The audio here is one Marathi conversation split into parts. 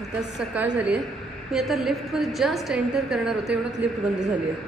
आता सकाळ झाली आहे. मी आता लिफ्टमध्ये जस्ट एंटर करणार होते, एवढ्यात लिफ्ट बंद झाली आहे.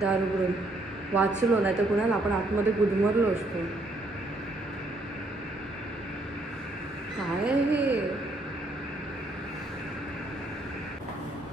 दार उघडून वाचलो नाही तर कुणाला आपण आतमध्ये गुदमरलो असतो. काय आहे?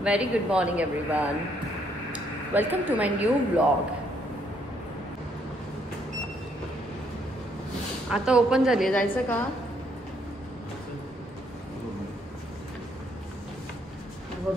Very good morning everyone. Welcome to my new blog. आता ओपन झाली आहे, जायचं का?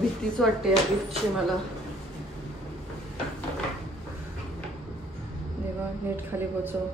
भीतीच वाटते या लिफ्टची मला. देवा, नीट खाली पोचव.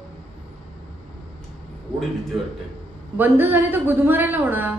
एवढी भीती वाटते. बंद झाली तर गुदमरायला होणार.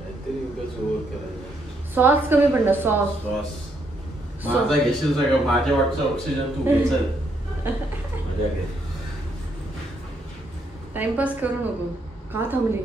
काहीतरी उगाच ओव्हर करायचं. सॉस कमी पडला. सॉस माझा घेशील सगळं. माझ्या वाटचं ऑक्सिजन तू घ्यायचं. मजा घे. टाइमपास करू नको. का थांबली?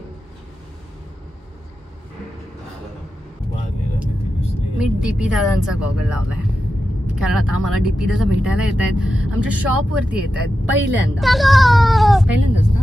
मी डीपी दादांचा गॉगल लावलाय कारण आता आम्हाला डीपी दादा भेटायला येत आहेत. आमच्या शॉप वरती येत आहेत पहिल्यांदाच ना.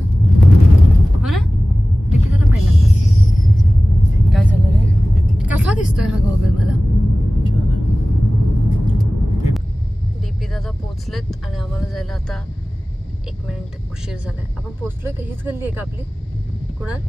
हो ना? डीपी दादा पहिल्यांदाच. काय झालं रे? कसा दिसतोय हा गॉगल मला? डीपी दादा पोचलेत आणि आम्हाला जायला आता 1 मिनिट उशीर झालाय. आपण पोचलोय का? हीच गल्ली आहे का आपली? कुणाल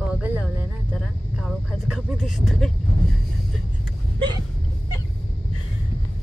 गॉगल लावलाय ना, जरा काळोखाचं कमी दिसतोय.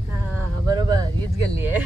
हा बरोबर, हीच गल्ली आहे.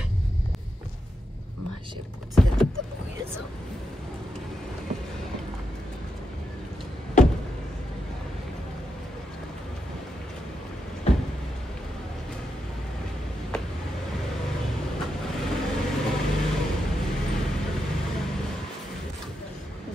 मासे पोचले आता बघूयाचं.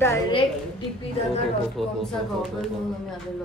डायरेक्ट dpdada.comचा गॉगल म्हणून आम्ही आलेलो.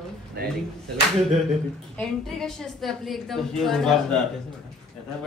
एंट्री कशी असते आपली? एकदम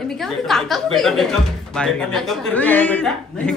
मी काय काका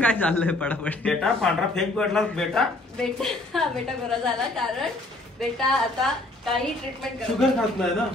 काय चाललंय पडापड? बेटा पांढरा फेक पडला. बेटा बेटा बेटा बरा झाला कारण बेटा आता काही ट्रीटमेंट करत. शुगर खात नाही ना.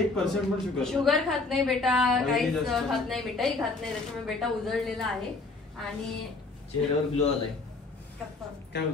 1% पण शुगर खात नाही बेटा, काहीच खात नाही, मिठाई खात नाही. त्याच्यामुळे बेटा उजळलेला आहे आणि चेहऱ्यावर ग्लो आलाय. काय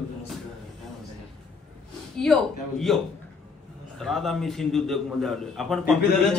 यो यो आज आम्ही सिंधुदुर्ग मध्ये आलोय. आपण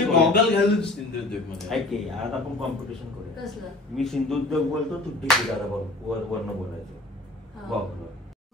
गॉगल घालून सिंधुदुर्ग मध्ये आज आपण कॉम्पिटिशन करूया. कसलं? मी सिंधुदुर्ग बोलतो, तू डीपी दादा वरनं बोलायचं. गॉगल.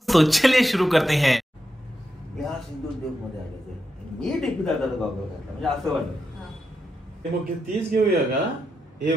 तो चलिए शुरू करते हैं. या सिंधुदुर्ग मध्ये आले मी डीपी दादाचा गॉगल घातला म्हणजे असं वाटलं. मग तीच घेऊया का? हे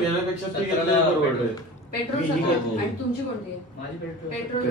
घेण्यापेक्षा ते घेतलेलं परवडलंय. पेट्रोल आणि तुमची कोणती आहे? माझी पेट्रोल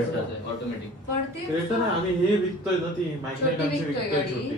ऑटोमॅटिक पडते. क्रेटा नाही, आम्ही हे विकतोय ना, ती छोटी विकतोय छोटी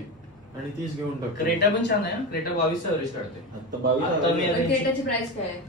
आणि तीच घेऊन टाकतो. क्रेटा पण छान आहे. क्रेटा 22 एव्हरेज काढते. आता 22 क्रेटाची प्राइस काय आहे?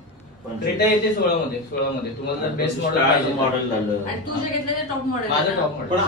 क्रेटा येते 16 मध्ये. तुम्हाला बेस्ट मॉडेल झालं. आणि तू जे घेतलं ते टॉप मॉडेल. माझं टॉप मॉडेल. पण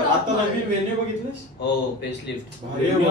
आता नवीन वेन्यू बघितलीस? हो, फेसलिफ्ट. प्रॉब्लेम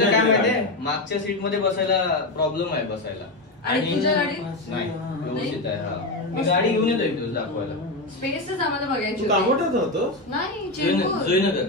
काय माहितीये, मागच्या सीट मध्ये बसायला प्रॉब्लेम आहे बसायला. आणि तुझ्या गाडी नाही व्यवस्थित आहे. हा, मी गाडी घेऊन येतोय तुझं दाखवायला. स्पेसच आम्हाला बघायची दामोटात होतो. नाही, जोईनगर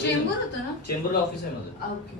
चेंबूर होतं ना. चेंबूरला ऑफिस आहे माझं. ओके.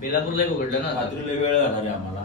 बेलापूरला उघडलं ना. रात्रीला वेळ जाणार आहे आम्हाला.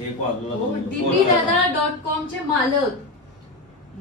1 वाजला. dpdada.com चे मालक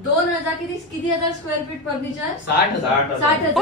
2000 किती हजार स्क्वेअर फीट फर्निचर? 60,000. 60,000.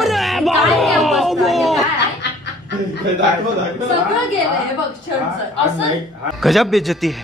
सगळं गेलंय बघ. असं गजब बेइज्जती है.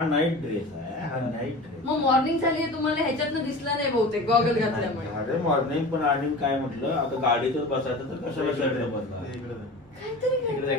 हा नाईट ड्रेस आहे. हा नाईट ड्रेस. मग मॉर्निंग झाली आहे, तुम्हाला ह्याच्यातनं दिसला नाही बहुतेक गॉगल घातल्यामुळे. अरे मॉर्निंग पण आणि काय म्हटलं, आता गाडीतच बसायचं तर कशाला शर्ट बदला.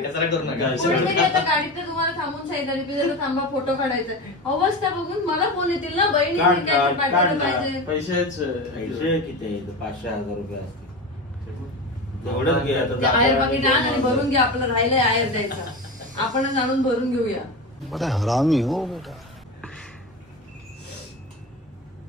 कचरा करू नका. कोणतरी आता गाडीत तुम्हाला थांबून सांगितलं थांबा फोटो काढायचा. अवस्था बघून मला फोन येतील ना, बहिणी पाठवलं पाहिजे. पैसे किती आहे? 500,000 रुपये असते. एवढंच घे आता. आयर बाकी ना आणि भरून घ्या. आपलं राहिलंय आयर द्यायचा, आपणच आणून भरून घेऊया. बड़ा हरामी हो बेटा.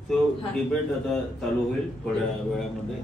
तो डिबेट आता चालू होईल थोड्या वेळामध्ये.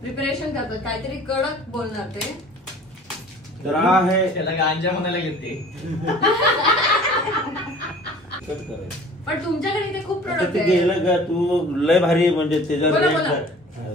प्रिपरेशन करतात, काहीतरी कडक बोलणार ते. तर आहे त्याला गांजा म्हणायला घेते. पण तुमच्याकडे इथे खूप प्रोडक्ट आहे. गेलं का तू लय भारी म्हणजे त्याच्यात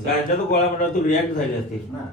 गांजा तो गोळा म्हणला, तू रिॲक्ट झाली असतीस ना.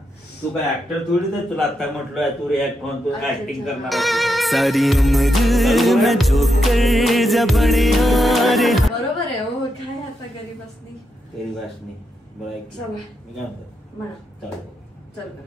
तू काय ऍक्टर थोडी तर तुला आता म्हटलं तू रिॲक्ट म्हणून तू ऍक्टिंग करणार. सारी उम्र मैं जोकर जब बड़े यार. बरोबर आहे. हो काय आता गरीब असली तेरी वासनी. बरं ऐक, मी काय म्हणतो, म्हणा चालू चल का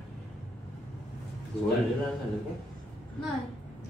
नाही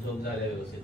झोप झाल्या व्यवस्थित.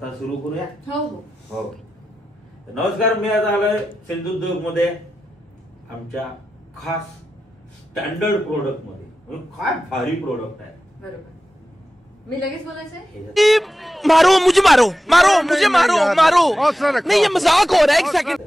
आता सुरू करूया. हो हो हो नमस्कार, मी आता आलोय सिंधुदुर्ग मध्ये आमच्या खास स्टँडर्ड प्रोडक्ट मध्ये. काय भारी प्रोडक्ट आहे. बरोबर मी लगेच बोलायचंय. मारो मुझे मारो मारो मुझे मारो मारो नहीं ये मजाक हो रहा है एक सेकंड.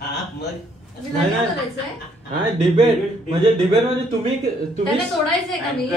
हा मग मी लगेच बोलायचंय. हा डिबेट म्हणजे तुम्ही त्याला तोडायचंय का मी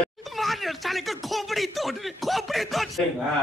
साले का खोपड़ी तोड़ हा.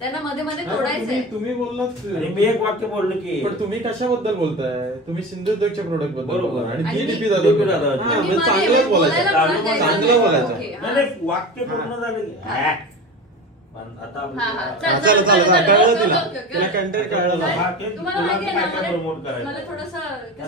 त्यांना मध्ये मध्ये तोडायचंय. तुम्ही बोललात आणि मी एक वाक्य बोललो की पण तुम्ही कशाबद्दल बोलताय? तुम्ही सिंधुदुर्गच्या प्रोडक्ट बद्दल बरोबर. बोलताय. आणि आणि ती मी- डीपी दादा डीपी दादा. हा, आणि मग मध्ये चांगलंच बोलायचं. बोलायला पण चांगलं द्यायचं. बोलायचं. ओके, हा. नाही, नाही, वाक्य पूर्ण झालं की हा. पण आता हा, हा. आपल्याला- चल, चला, चला, चल, कळलं चल, तिला. Okay, okay. तिला कंटेंट कळलं काय? ना. हा, ते तुम्हाला तुला माहिती आहे काय ना, काय promote करायचं? मला थोडंसं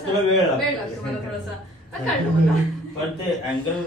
तुला वेळ लागतो. वेळ लागतो मला थोडासा कळलं मला. पण ते अँगल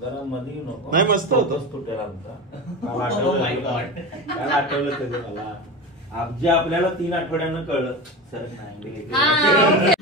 जरा मध्ये येऊ नको. नाही, मस्त होतं. Focus तुटेल आमचा. काल Oh आठवलं my तुला. God. काल आठवलं कधी मला जे आपल्याला 3 आठवड्यानं कळलं. सर नाही हा, ओके.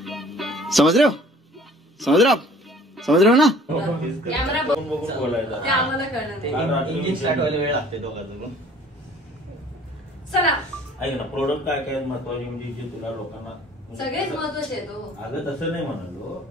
समझ रहे हो ना? कॅमेरा बघून बघून बोलायचं. ते आम्हाला कळलं ते नाही. काल रात्री इंजिन स्टार्ट व्हायला वेळ लागते दोघांना. चला ऐक ना, प्रोडक्ट काय काय महत्वाचे म्हणजे जे तुला लोकांना सगळेच महत्वाचे आहेत हो. अगं तसं नाही म्हणालो.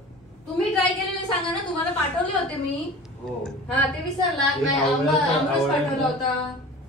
तुम्ही ट्राय केलेले सांगा ना. तुम्हाला पाठवले होते मी. हो हा ते विसरला. एक नाही आवडलं तर आमरस आवडलं. पाठवला होता.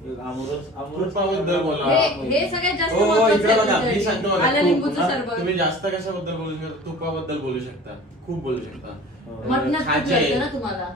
एक आमरस तुपाबद्दल बोला. हे सगळ्यात जास्त हो, महत्वाचं इकडे बघा, आहे मी सांगतो बघा, आलं तूप. लिंबूचं हा, सरबत. तुम्ही जास्त कशाबद्दल बोलू शकता? तुपाबद्दल बोलू शकता, खूप बोलू शकता. मटणात तूप खाचे. लागतं ना तुम्हाला.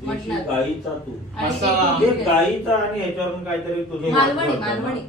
देशी मटणात. गाईचा तू आणि मसाला. ते हे तूप गाईचा आणि ह्याच्यावरून काहीतरी तुझं मालवणी वापर करणार. मालवणी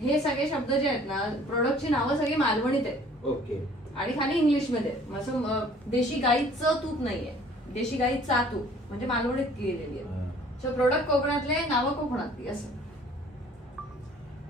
हे सगळे शब्द जे आहेत ना प्रोडक्टची नावं सगळी मालवणीत आहेत ओके. आणि खाली इंग्लिश मध्ये असं देशी गाईचं तूप नाहीये. देशी गाईचा तूप म्हणजे मालवणीत केलेली आहे. सो प्रोडक्ट कोकणातले, नावं कोकणातली असं.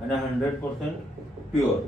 आणि 100% प्युअर.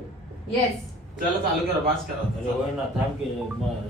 येस. चला चालू करा, पास करा. ना थांब की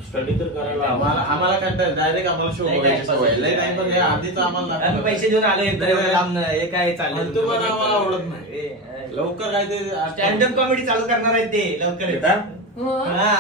स्टडी तर करायला आम्हाला कंटाळ डायरेक्ट आम्हाला शो नाही, बघायची काय सवय. लय नाही. नाही पण हे आधीच आम्हाला आम्ही लागतं. पैसे देऊन आलो एकदम नाही, लांबनं. हे काय चाललंय म्हणतो पण आम्हाला आवडत नाही. लवकर काय ते स्टँडअप कॉमेडी चालू करणार आहेत ते लवकर. बेटा, हो. हा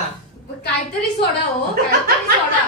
काहीतरी सोडा हो. काहीतरी सोडा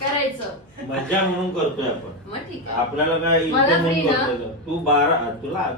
करायचं. मजा म्हणून करतोय आपण. मग ठीक आहे. आपल्याला काय मला इन्कम free म्हणून ना? करतोय. तू 12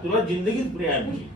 तुला जिंदगीच फ्री आहे आमची.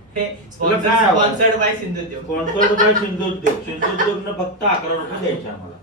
Sponsored by Sindhudev. Sponsored by Sindhudurg. सिंधुदुर्गनं फक्त 11 रुपये द्यायचे आम्हाला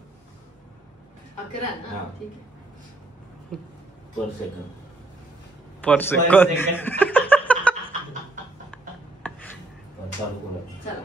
11 ना हा. ठीक आहे. पर सेकंड. चालू बोला. चला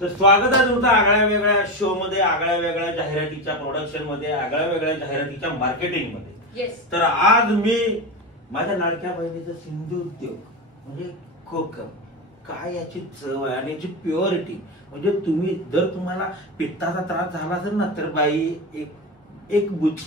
तर स्वागत आहे तुमचं आगळ्या वेगळ्या शो मध्ये, आगळ्या वेगळ्या जाहिरातीच्या प्रोडक्शन मध्ये, आगळ्या वेगळ्या जाहिरातीच्या मार्केटिंग मध्ये. येस. तर आज मी माझ्या लाडक्या बहिणीचं सिंधुदुर्ग म्हणजे कोकम काय याची चव आहे आणि याची प्युअरिटी. म्हणजे तुम्ही जर तुम्हाला पित्ताचा त्रास झाला असेल ना तर बाई एक बुच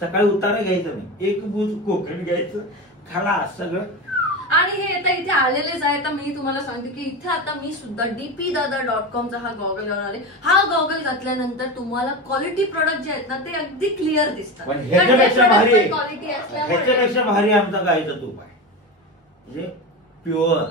सकाळी उतारा घ्यायचं नाही, एक बुच कोकण घ्यायचं, खाला सगळं. आणि हे आता इथे आलेलेच आहे. तर मी तुम्हाला सांगते की इथे आता मी सुद्धा dpdada.com चा हा गॉगल घालून आले. हा गॉगल घातल्यानंतर तुम्हाला क्वालिटी प्रोडक्ट जे आहेत ना ते अगदी क्लिअर दिसतात. पण ह्याच्यापेक्षा भारी क्वालिटी असल्यामुळे ह्याच्यापेक्षा भारी आमचा गाईचा तूप आहे. म्हणजे प्युअर.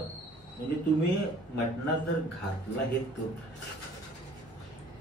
म्हणजे तुम्ही मटणात जर घातला हे तूप.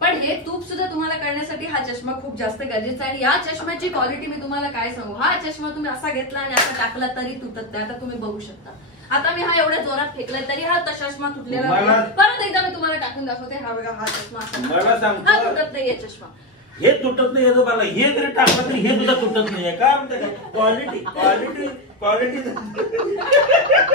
पण हे तूप सुद्धा तुम्हाला करण्यासाठी हा चष्मा खूप जास्त गरजेचा आहे. आणि या चष्म्याची क्वालिटी मी तुम्हाला काय सांगू. हा चष्मा तुम्ही असा घेतला आणि असा टाकला तरी तुटत नाही. आता तुम्ही बघू शकता. आता मी हा एवढ्या जोरात फेकलाय तरी हा चष्मा तुटलेला नाही. परत एकदा मी तुम्हाला टाकून दाखवते. हा बघा हा चष्मा मला असा सांगतो. हा तुटत नाहीये चष्मा. हे तुटत नाही येतो मला. हे जरी टाकलं तरी हे सुद्धा तुटत नाहीये. काय म्हणते क्वालिटी क्वालिटी क्वालिटी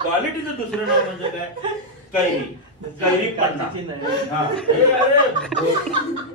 क्वालिटीचं दुसरं नाव म्हणजे काय कैरी पन्ना.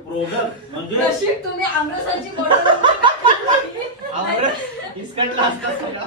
प्रोडक्ट म्हणजे नशीब तुम्ही आमरसाची बॉटल इस्कटला असता सगळा.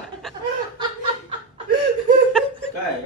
काय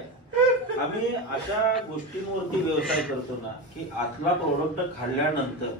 आम्ही अशा गोष्टींवरती व्यवसाय करतो ना की आतला प्रोडक्ट खाल्ल्यानंतर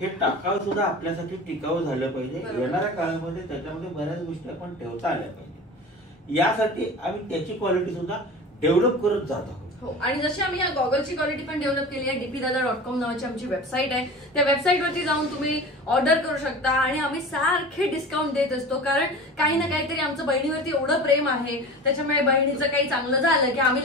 हे टाकाऊ सुद्धा आपल्यासाठी टिकाऊ झालं पाहिजे. बरोबर. येणाऱ्या काळामध्ये त्याच्यामध्ये बऱ्याच गोष्टी आपण ठेवता आल्या पाहिजे. यासाठी आम्ही त्याची क्वालिटी सुद्धा डेव्हलप करत जात आहोत. हो, आणि जशी आम्ही या गॉगलची क्वालिटी पण डेव्हलप केली आहे, dpdada.com नावाची आमची वेबसाईट आहे. त्या वेबसाईटवरती जाऊन तुम्ही ऑर्डर करू शकता आणि आम्ही सारखे डिस्काउंट देत असतो, कारण काही ना काहीतरी आमचं बहिणीवरती एवढं प्रेम आहे. त्याच्यामुळे बहिणीचं काही चांगलं झालं की आम्ही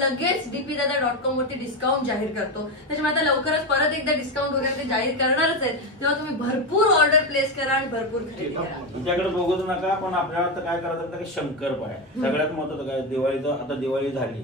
लगेच dpdada.com वरती डिस्काउंट जाहीर करतो. त्याच्यामुळे आता लवकरच परत एकदा डिस्काउंट वगैरे ते जाहीर करणारच आहेत. तेव्हा तुम्ही भरपूर ऑर्डर प्लेस करा आणि भरपूर खरेदी करा. तुमच्याकडे बघूच नका, पण आपल्याला तर काय करायचं की शंकरपाळ्या सगळ्यात महत्वाचं काय, दिवाळीचं आता दिवाळी झाली,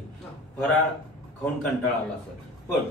फराळ खाऊन कंटाळा आला असेल, पण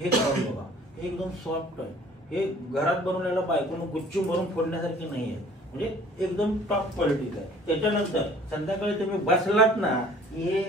हे खाऊन बघा, हे एकदम सॉफ्ट आहे. हे घरात बनवलेलं बायकोनं गुच्चून भरून फोडण्यासारखे नाही आहे, म्हणजे एकदम टॉप क्वालिटीचं आहे. त्याच्यानंतर संध्याकाळी तुम्ही बसलात ना, हे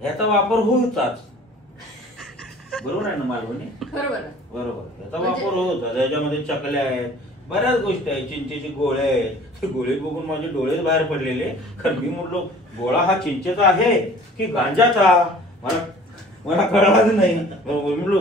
ह्याचा वापर होताच. बरोबर आहे ना मालवणी? बरोबर, याचा वापर होता. त्याच्यामध्ये चकल्या आहेत, बऱ्याच गोष्टी आहेत, चिंचेचे गोळे आहेत. ते गोळे बघून माझे डोळेच बाहेर पडलेले, कारण मी म्हणलो गोळा हा चिंचेचा आहे की गांजाचा, मला कळलाच नाही. म्हणलो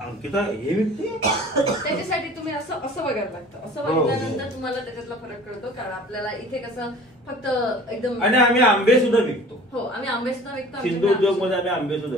अंकिता हे विकते. त्याच्यासाठी तुम्ही असं बघायला लागतं. असं बघितल्यानंतर तुम्हाला त्याच्यातला फरक कळतो, कारण आपल्याला इथे कसं फक्त एकदम. आणि आम्ही आंबे सुद्धा विकतो. हो, आम्ही आंबे सुद्धा विकतो. सिंधू उद्योग मध्ये आम्ही आंबे सुद्धा.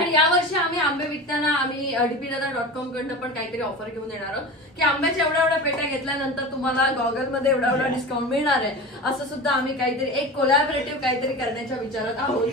आणि यावर्षी आम्ही आंबे विकताना आम्ही dpdada.com कडनं पण काहीतरी ऑफर घेऊन येणार आहोत की आंब्याच्या एवढ्या पेट्या घेतल्यानंतर तुम्हाला गॉगल मध्ये एवढा डिस्काउंट मिळणार आहे. असं सुद्धा आम्ही काहीतरी एक कोलॅबोरेटिव्ह काहीतरी करण्याच्या विचारात आहोत.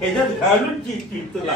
ह्याच्यात घालून चीज तुला.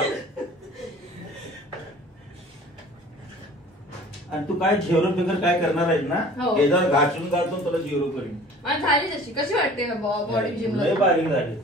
आणि तू काय झिरो फिगर काय करणार आहेस ना, ह्याच्यात घासून तुला झिरो करीन. झाली जशी कशी वाटते बॉडी जिम? लय बारीक झाली.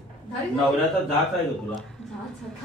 नवऱ्याचा दात आहे का तुला?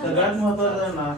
सगळ्यात महत्वाचं ना,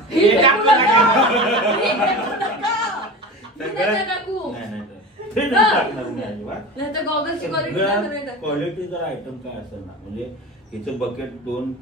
क्वालिटीचा आयटम काय असेल ना, म्हणजे हिचं बकेट दोन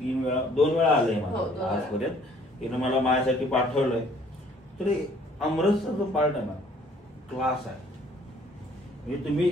वेळा आलंय मला आजपर्यंत. तिनं मला माझ्यासाठी पाठवलंय. तर अमृतचा जो पार्ट आहे ना, क्लास आहे, म्हणजे तुम्ही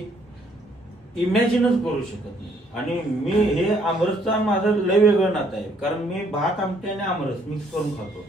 इमॅजिनच करू शकत नाही. आणि मी हे आमरसचा माझं लय वेगळं नातं आहे, कारण मी भात आमटी आणि आमरस मिक्स करून खातो.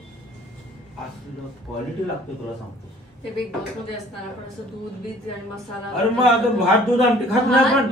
असलं क्वालिटी लागते तुला सांगतो. ते बिग बॉस मध्ये असताना पण असं दूध बीज आणि मसाला. अरे मग आता भात दूध आमटी खात नाही आपण.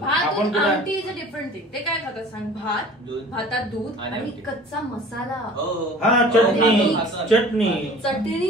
भात आमटी इज अ डिफरंट थिंग. ते काय खातात सांग? भातात दूध आणि कच्चा मसाला. हा, चटणी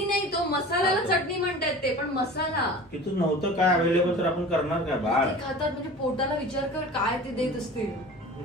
नाही, तो मसाल्याला चटणी म्हणतात ते, पण मसाला तिथं नव्हतं काय अवेलेबल, तर आपण करणार काय? बाळ खातात म्हणजे पोटाला विचार कर काय ते देत असतील.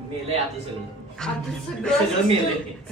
मेलंय आता सगळं. आता सगळं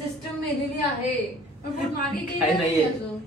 सिस्टम मेलेली आहे. पण मागे काही नाही अजून.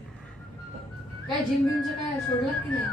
काय जिम बिमचं काय सोडलं की नाही?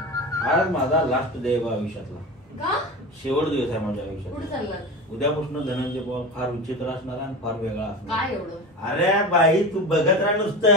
आज माझा लास्ट डे आहे आयुष्यातला. का? शेवट दिवस आहे माझ्या आयुष्यात. कुठे चालला? उद्यापासून धनंजय पवार फार विचित्र असणार आणि फार वेगळा असणार. काय एवढं? अरे बाई, तू बघत राह नुसतं.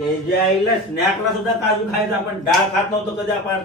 याच्या आईला स्नॅकला सुद्धा काजू खायचं. आपण डाळ खात नव्हतो कधी आपण.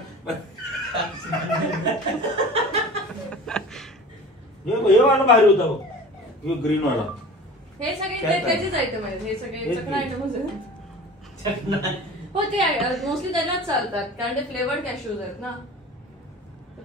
हे वाला भारी होता बघ, हे ग्रीन वाला. हे सगळे त्याचेच आयटम आहेत. हे सगळे चकना आयटमच आहेत. हो, ते मोस्टली त्यालाच चालतात, कारण ते फ्लेवर्ड कॅश्यूज आहेत ना,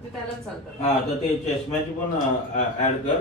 ते त्यालाच चालतात. हा, तर ते चष्म्याची पण ऍड कर.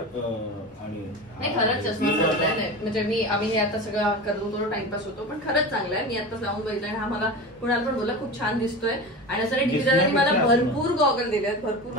आणि नाही, खरंच चष्मा चांगला आहे. म्हणजे आम्ही हे आता सगळं करतो, थोडं टाइमपास होतो, पण खरंच चांगला आहे. मी आता जाऊन बघितलं आणि हा मला कुणाला पण बोलला खूप छान दिसतोय. आणि असं dpdadaनी मला भरपूर गॉगल दिले आहेत. भरपूर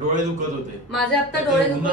डोळे दुखत होते माझे. आता डोळे दुखत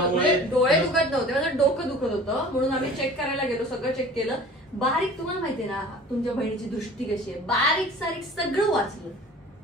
नव्हते, माझं डोकं दुखत होतं, म्हणून आम्ही चेक करायला गेलो. सगळं चेक केलं. बारीक, तुम्हाला माहितीये ना तुमच्या बहिणीची दृष्टी कशी आहे, बारीक सारीक सगळं वाचलं.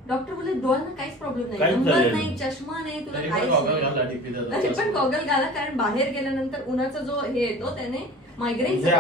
डॉक्टर बोलले डोळ्यांना काहीच प्रॉब्लेम नाही, नंबर नाही, चष्मा नाही, तुला काहीच नाही. पण गॉगल घाला, कारण बाहेर गेल्यानंतर उन्हाचा जो हे येतो त्याने मायग्रेन. हे जे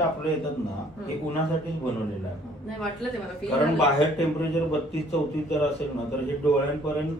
आपलं येतात ना, हे उन्हासाठीच बनवलेलं आहे. नाही वाटलं ते मला, कारण बाहेर टेम्परेचर 32-34 जर असेल ना, तर हे डोळ्यांपर्यंत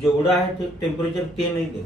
जेवढं आहे ते टेम्परेचर ते नाही देत,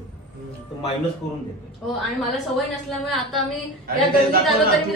मायनस करून देते. हो, आणि मला सवय नसल्यामुळे आता मी या गल्लीत आलो तरी मी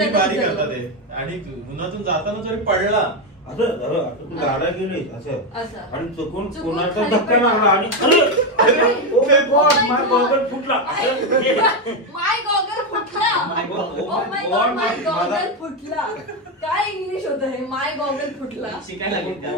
आणि उन्हातून जाताना जरी पडला असं तू गाडा गेली असं, आणि चुकून कोणाचा धक्का लागला आणि माय गॉगल फुटला. माय गॉगल फुटला. काय इंग्लिश होतं हे? माय गॉगल फुटला.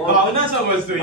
भावना समजतो.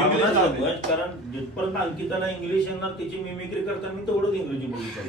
कारण जिथपर्यंत अंकिताला इंग्लिश येणार, तिची मिमिक्री करताना मी तेवढंच इंग्रजी बोलतो.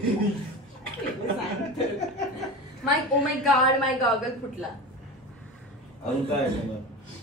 माय गॉगल फुटला. अजून काय?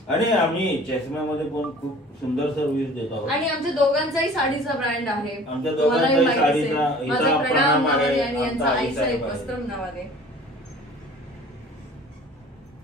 आणि आम्ही चष्म्यामध्ये पण खूप सुंदर सर्व्हिस देत आहोत. आणि आमच्या दोघांचाही साडीचा ब्रँड आहे. आमच्या दोघांचाही साडीचा माझा प्रणाम नावाने आणि यांचा आईचा एक वस्त्रम नावाने.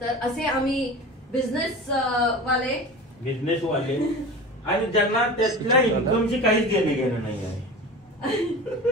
तर असे आम्ही बिझनेस वाले आणि ज्यांना त्यातल्या इन्कमची काहीच घेणं नाही आहे.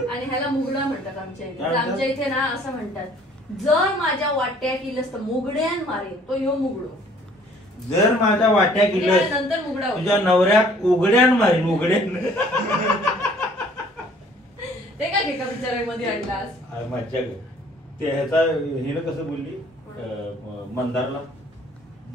आणि ह्याला मुगडा म्हणतात आमच्या इथे. तर आमच्या इथे ना असं म्हणतात, जर माझ्या वाट्या केलंस तर मुगड्यान मारेन तो ह्यो मुगडो. जर माझ्या वाट्या केलंस नंतर मुगडा तुझ्या नवऱ्यात उघड्यान मारीन. उघड्यान ते काय एका विचारामध्ये आणलास मज्जा ते ह्याचा हिनं कसं बोलली मंदारला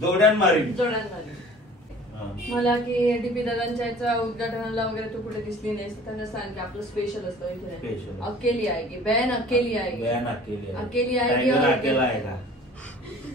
जोड्यान मारीन. जोड्यान मारेन. मला की डीपी दादांच्या याच्या उद्घाटनाला वगैरे तू कुठे दिसली नाही, त्यांना सांग की आपलं स्पेशल असतं इथे. अकेली आहे की बहन अकेली आहे. बहन अकेली आहे. अकेली आहे अकेला आहे का?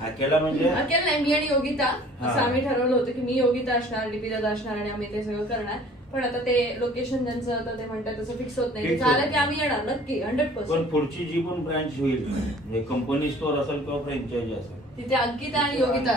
अकेला म्हणजे अकेला नाही, मी आणि योगिता असं आम्ही ठरवलं होतं की मी योगिता असणार, डीपी दादा असणार आणि आम्ही ते सगळं करणार. पण आता ते लोकेशन त्यांचं आता ते म्हणतात तसं फिक्स होत नाही. झालं की आम्ही येणार नक्की 100%. पण पुढची जी पण ब्रांच होईल म्हणजे कंपनी स्टोर असेल किंवा फ्रँचायझी असेल तिथे अंकिता आणि योगिता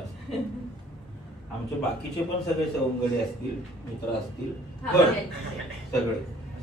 असतील. आमचे बाकीचे पण सगळे सवंगडे असतील, मित्र असतील, पण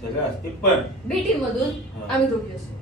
सगळे असतील. पण बी टीम मधून आम्ही दोघी असतो.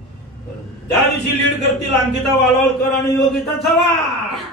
त्या दिवशी लीड करतील अंकिता वालावलकर आणि योगिता चव्हाण.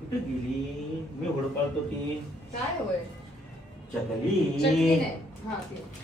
कुठे गेली? मी हुडपाळतो ती काय होय चकली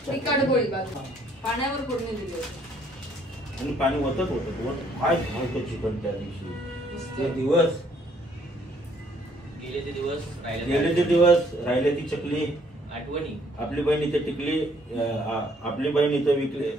ती कडबोळी बाजू पाण्यावर फोडणी दिली होती आणि पाणी वतत होत. काय झालं चिकन त्या दिवशी? ते दिवस गेले ते दिवस राहिले ती चकली आठवणी. आपली बहीण इथे टिकली, आपली बहीण इथं विकली,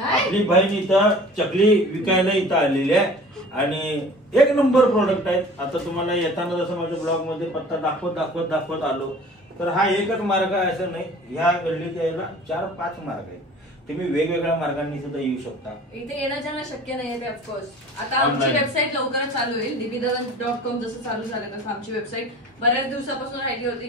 आपली बहीण इथं चकली विकायला इथं आलेली आहे आणि एक नंबर प्रोडक्ट आहेत. आता तुम्हाला येताना जसं माझ्या ब्लॉग मध्ये पत्ता दाखवत आलो तर हा एकच मार्ग आहे असं नाही. ह्या गल्लीत यायला 4-5 मार्ग आहेत. तुम्ही वेगवेगळ्या मार्गांनी सुद्धा येऊ शकता. इथे येणं ज्यांना शक्य नाहीये ते ऑफकोर्स आता आमची वेबसाईट लवकरच चालू होईल. dpdadan.com जसं चालू झालं तसं आमची वेबसाईट बऱ्याच दिवसापासून राहिली होती,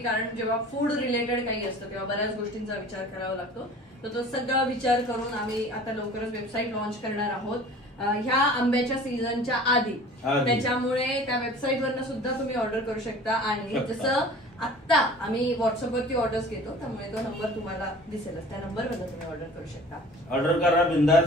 कारण जेव्हा फूड रिलेटेड काही असतं तेव्हा बऱ्याच गोष्टींचा विचार करावा लागतो. तर तो सगळा विचार करून आम्ही आता लवकरच वेबसाईट लॉन्च करणार आहोत ह्या आंब्याच्या सीझनच्या आधी. त्याच्यामुळे त्या वेबसाईट वरनं सुद्धा तुम्ही ऑर्डर करू शकता. आणि जसं आता आम्ही व्हॉट्सअपवरती ऑर्डर्स घेतो त्यामुळे तो नंबर तुम्हाला दिसेलच, त्या नंबरवर तुम्ही ऑर्डर करू शकता. ऑर्डर करा बिंदास.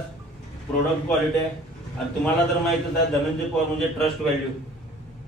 प्रोडक्ट क्वालिटी आहे आणि तुम्हाला तर माहिती आहे धनंजय पवार म्हणजे ट्रस्ट व्हॅल्यू.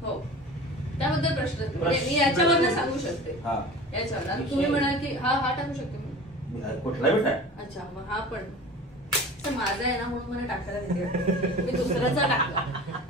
हो त्याबद्दल प्रश्न मी याच्यावरनं सांगू शकते. याच्यावर तुम्ही म्हणाल की हा टाकू शकते मी कुठला बेटा? अच्छा मग हा पण माझा आहे ना म्हणून मला टाकायला मी दुसऱ्याचा टाकला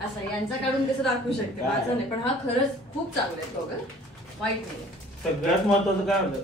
असं यांचा काढून कसं दाखवू शकते, माझा नाही. पण हा खरंच खूप चांगला आहे दोघं, वाईट नाही. सगळ्यात महत्वाचं काय होतं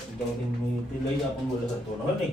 तिलाही आपण बोलत असतो ना नाही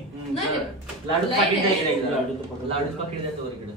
लाडू पाकिट द्यायचं वर इकडे.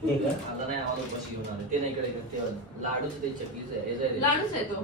आला नाही आम्हाला उपाशी घेऊन आले ते नाही इकडे ते लाडूच ते चकलीच लाडूच आहे तो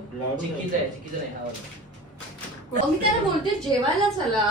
चिक्कीचा नाही हा. मी त्याला बोलते जेवायला चला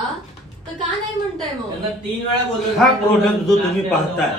तर का नाही म्हणताय मग? 3 वेळा बोललो. हा प्रोडक्ट जो तुम्ही पाहताय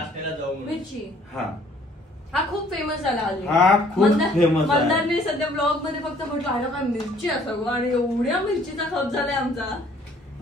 मिरची हा खूप फेमस झाला हल्ली. हा खूप फेमस आहे. मंदारने सध्या ब्लॉग मध्ये फक्त म्हटलं आलं काय मिरची असं आणि एवढ्या मिरचीचा खप झालाय आमचा.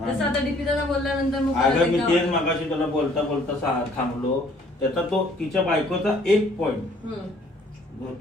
तसं आता डीपी दादा बोलल्यानंतर मग मी तेच मगाशी त्याला बोलता थांबलो. त्याचा तो तिच्या बायकोचा एक पॉइंट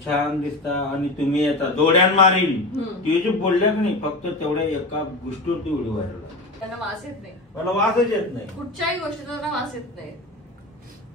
छान दिसता आणि तुम्ही येता जोड्यान मारीन ती जे बोलल्या की नाही फक्त तेवढ्या एका गोष्टीवर ती उडी व्हायला त्यांना वास येत नाही. मला वासच येत नाही कुठच्याही गोष्टीचा त्यांना वास येत नाही.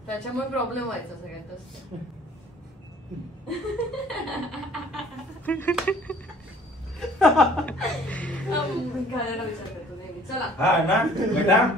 त्याच्यामुळे प्रॉब्लेम व्हायचा सगळ्यात जास्त. विचार करतो नेहमी. चला हा ना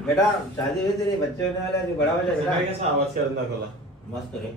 बेटा शादी हुई तेरे बच्चे होने वाले हैं बड़ा बजा बेटा. कसा आवाज करून दाखवला मस्त रे.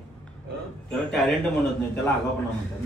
त्याला टॅलेंट म्हणत नाही त्याला आगाऊपणा म्हणतात.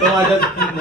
तो माझ्या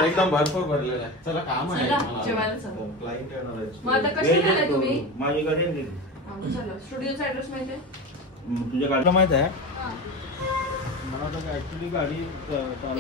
एकदम भरपूर भरलेला आहे. चला काम आहे जेवायला चला. क्लायंट येणार आहे. मग आता कशी आलाय तुम्ही? माझी गाडी आहे. चला स्टुडिओचा ऍड्रेस माहिती आहे? तुझ्या गाडीला माहित आहे? मला तर ऍक्च्युली गाडी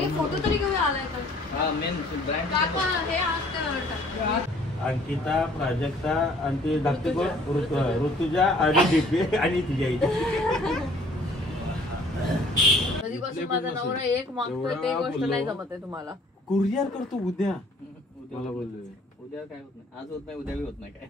एक फोटो तरी घेऊन आलाय तर. हा मेन ब्रँड काका हे आज अंकिता प्राजक्ता आणि ते धाकटे ऋतुजा आणि डीपी आणि तुझ्या इथे. कधीपासून माझा नवरा एक मागतोय ते गोष्ट नाही जमत आहे तुम्हाला. कुरिअर करतो उद्या. मला बोललोय उद्या काय होत नाही, आज होत नाही उद्या होत नाही काय.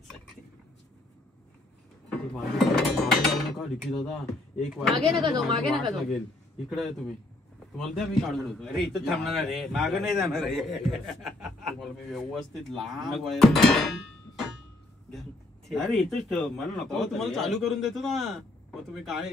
मागे नका जाऊ. इकडे आहे तुम्ही. तुम्हाला द्या मी काढून होतो. अरे इथं थांबणार आहे मागं नाही जाणार आहे. तुम्हाला मी व्यवस्थित लांब अरे इथंच ठेव मला नको. तुम्हाला चालू करून देतो ना. मग तुम्ही काय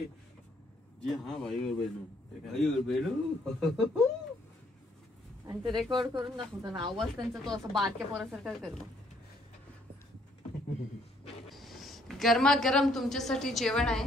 जी हा भाई बहिणू बेलू आणि ते रेकॉर्ड करून दाखवतो ना, आवाज त्यांचा तो असं बारक्या पोरासारखा करतो. गरमागरम तुमच्यासाठी जेवण आहे.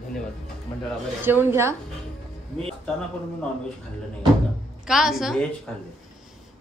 धन्यवाद मंडळावर. जेवून घ्या. मी असताना पण मी नॉनव्हेज खाल्लं नाही का असं? व्हेज खाल्ले.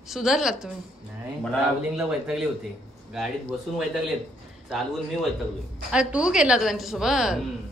सुधारलात तुम्ही? नाही, मला- ट्रॅव्हलिंगला वैतागले होते, गाडीत बसून वैतागलेत, चालवून मी वैतागलोय. अरे तू गेला तू त्यांच्यासोबत?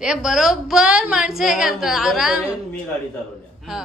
ते बरोबर माणसे घालतात आराम. मी गाडी चालवल्या हा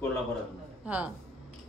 कोल्हापुरात. हा.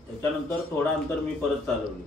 त्याच्यानंतर थोडा अंतर मी परत चालवली.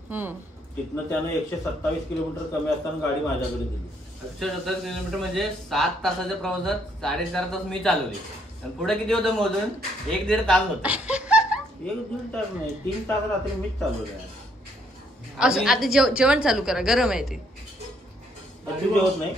तिथनं त्यानं 127 किलोमीटर कमी असताना गाडी माझ्याकडे दिली. 170 किलोमीटर म्हणजे 7 तासाच्या प्रवासात 4.5 तास मी चालवले. आणि पुढे किती होतं मोजून? 1-1.5 तास होत. 1-1.5 तास नाही, 3 तास रात्री मीच चालवल्या. असं आता जेवण चालू करा, गरम आहे ते. तू जेवत नाही?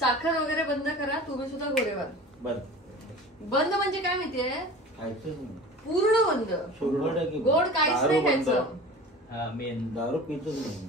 साखर वगैरे बंद करा, तुम्ही सुद्धा गोरेवर. बर, बंद म्हणजे काय माहितीये? खायचंच नाही. पूर्ण बंद. 100% गोड काहीच नाही दारू बंद. खायचं. हा मेन दारू पितच नाही.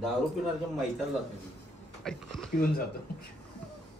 दारू पिणारच्या मैताला जात नाही. पिऊन जातो.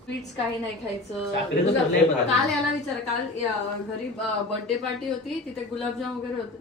स्वीट्स काही नाही खायचं. साखरेचं गुलाब- ठरलंय पण. काल याला विचारा, काल घरी बर्थडे पार्टी होती, तिथे गुलाबजाम वगैरे होते.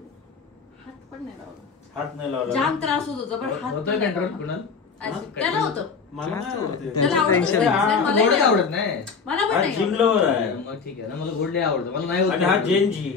हात पण नाही लावला. हात नाही लावला. जाम त्रास होत होता पण हात होतोय पण नाही कंट्रोल लावला. कुणाल? असं. त्याला होतं. मला नाही आवडते. त्याला आवडतच नाही. मलाही गोड नाही आवडत नाही. मला पण हा नाही जिम आवडत. लवर आहे. मग ठीक आहे ना, मला गोड लय आवडतं. मला नाही होत. आणि हा जेनजी.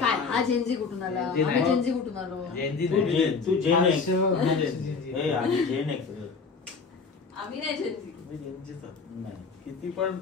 काय हा जेनजी कुठून आला? जेन आम्ही आहे. जेनजी कुठून आलो? जयंती तू नाही. जेन आहे. जयंती. ए, आधी जेन आहे. आम्ही नाही जेनजी. तुम्ही जेनजीच आहात. नाही. किती पण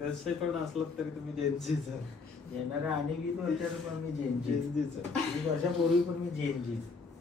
कसे पण असलात तरी तुम्ही जेनजीच आहात. येणाऱ्या आणि 20 वर्षांनी पण मी जेनजी. जेनजीच आहात. 20 वर्षापूर्वी पण मी जेनजी.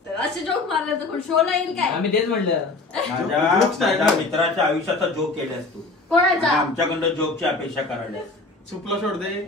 तर असे जोक मारले तर कोण शोला येईल काय? आम्ही तेच म्हणलं. माझ्या मित्राच्या आयुष्याचा जोक केल्यास तू. कोणाचा? आमच्याकडनं जोकची अपेक्षा करायला. चुपला सोड दे.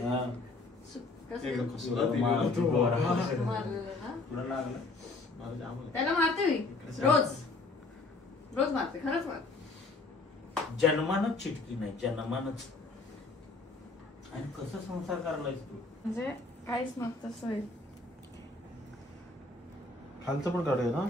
कसं? एकदा खुसला तुला दिलेला तू. मारलेलं ना? लागलं? मला जाम आवडतं. त्याला मारते मी रोज रोज मारते, खरंच मारते. जन्मानच चिटकी नाही, जन्मानच. आणि कसं संसार करलायस तू? म्हणजे काहीच नव्हतं सोय. खालचं पण काढूया ना.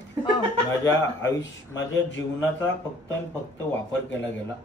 माझ्या जीवनाचा फक्त आणि फक्त वापर केला गेला.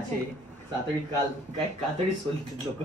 असे सातडीत काय कातडीत सोलतात लोक.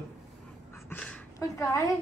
पण काय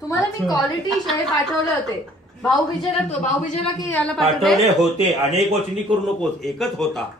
तुम्हाला मी क्वालिटी हे पाठवले होते भाऊबीजेला की याला पाठवले पाठवले? होते. अनेक वचनी करू नकोस. एकच होता.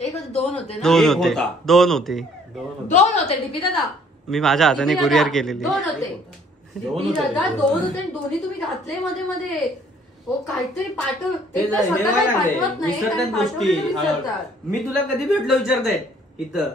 एक होते, दोन होते ना? एक होता. दोन होते. दोन होते डीपी दादा. मी माझ्या हाताने डीपी कुरिअर दादा, केलेली. दोन होते. डीपी दादा दोन होते आणि दोन्ही तुम्ही घातले मध्ये मध्ये. हो काहीतरी पाठव. एक तर स्वतः काही पाठवत नाही आणि पाठवलेलं विसरतात. मी तुला कधी भेटलो विचारताय इथं.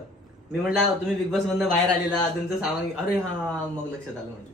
मी म्हटलं तुम्ही बिग बॉस मधनं बाहेर आलेला, तुमचं सामान. अरे हा, मग लक्षात आलं. म्हणजे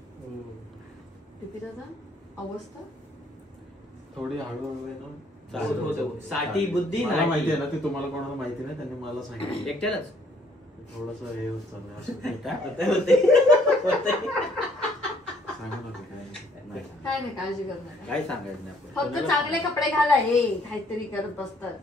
डीपी दादा अवस्था थोडी हळूहळू आहे ना. होतं. साठी बुद्धी मला नाही. माहिती आहे ना, ती तुम्हाला कोणाला माहिती नाही. त्यांनी मला सांगितलं. एकट्यालाच थोडस हे होत चाललंय असं. होते. सांगू नका काय. नाही. काय नाही काळजी करू नका. काय सांगायचं नाही फक्त आपल्याला. चांगले कपडे घाला. हे काहीतरी करत बसतात.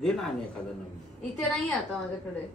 दे ना आणि एखादा नवीन. इथे नाही आता माझ्याकडे.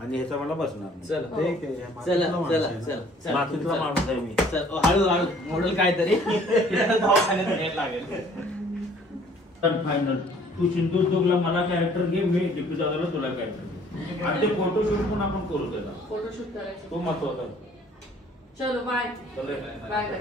आणि ह्याचा मला बसणार नाही. चल ते एक आहे, चला मातीतला माणूस चला आहे ना. चल चल मातीतला माणूस आहे मी. चल हळू हळू मॉडेल काहीतरी दवाखान्यात न्यायला लागेल. फायनल तू सिंधुदुर्गला मला कॅरेक्टर घे, मी टिपू दादाला तुला कॅरेक्टर घे. आणि ते फोटोशूट पण आपण करू त्याला. फोटोशूट करायचं. तो महत्वाचा. चलो बाय बाय बाय.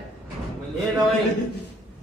ए जावई.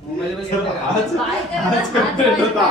मोबाईल आज बाय आज कंटेंट होता.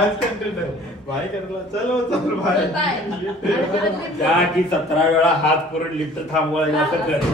आज कंटेंट आहे. बाय करायला चल चल बाय. बाय. त्या की 17 वेळा हात करून लिफ्ट थांबवायला असं कर.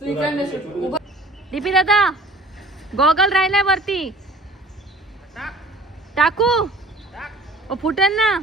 तू इकडनं शूट. उभं. डीपी दादा गॉगल राहिलाय वरती. टाकू फुटेल ना.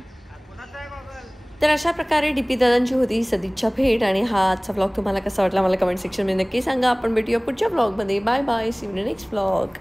तर अशा प्रकारे डीपी दादांची होती सदिच्छा भेट. आणि हा आजचा व्लॉग तुम्हाला कसा वाटला मला कमेंट सेक्शनमध्ये नक्की सांगा. आपण भेटूया पुढच्या व्लॉगमध्ये. Bye bye. See you in next vlog.